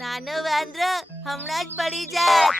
નાનો વાંદરો હમણાં જ પડી જાત.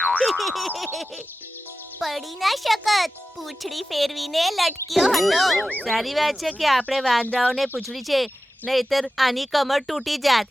પડી ના શકત, પૂંછડી ફેરવીને લટક્યો હતો. સારી વાત છે કે આપણે વાંદરાઓને પૂંછડી છે, નહીતર આની કમર તૂટી જાત.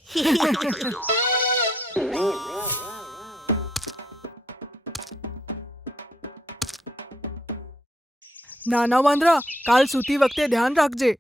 નાના વાંદરા, કાલ સૂતી વખતે ધ્યાન રાખજે.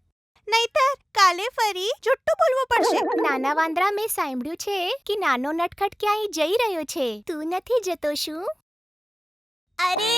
નહીતર કાલે ફરી જુઠ્ઠું બોલવું પડશે. નાના વાંદરા, મેં સાંભળ્યું છે કે નાનો નટખટ ક્યાંય જઈ રહ્યો છે. તું નથી જતો શું? અરે,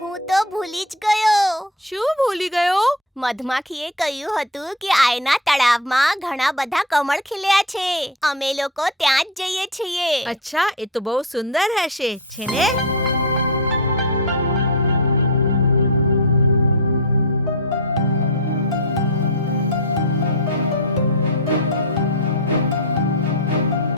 હું તો ભૂલી જ ગયો. શું ભૂલી ગયો? મધમાખીએ કહ્યું હતું કે આયના તળાવમાં ઘણા બધા કમળ ખીલ્યા છે. અમે લોકો ત્યાં જ જઈએ છીએ. અચ્છા, એ તો બહુ સુંદર હશે, છે ને?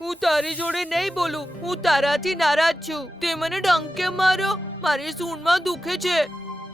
હું તારી જોડે નહીં બોલું. હું તારાથી નારાજ છું. તે મને ડંખ કેમ માર્યો? મારી સૂંઢમાં દુખે છે.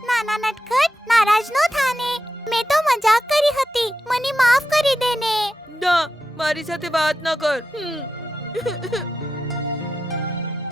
નાના નટખટ, નારાજ ન થાને. મેં તો મજાક કરી હતી. મને માફ કરી દે ને. ના, મારી સાથે વાત ન કર.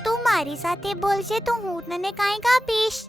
તું મારી સાથે બોલશે તો હું તને કાંઈક આપીશ.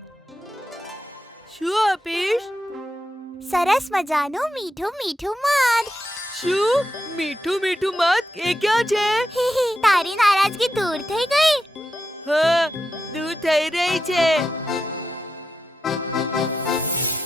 શું આપીશ? સરસ મજાનું મીઠું મીઠું મધ. શું? મીઠું મીઠું મધ? એ ક્યાં છે? તારી નારાજગી દૂર થઈ ગઈ. હા, દૂર થઈ રહી છે.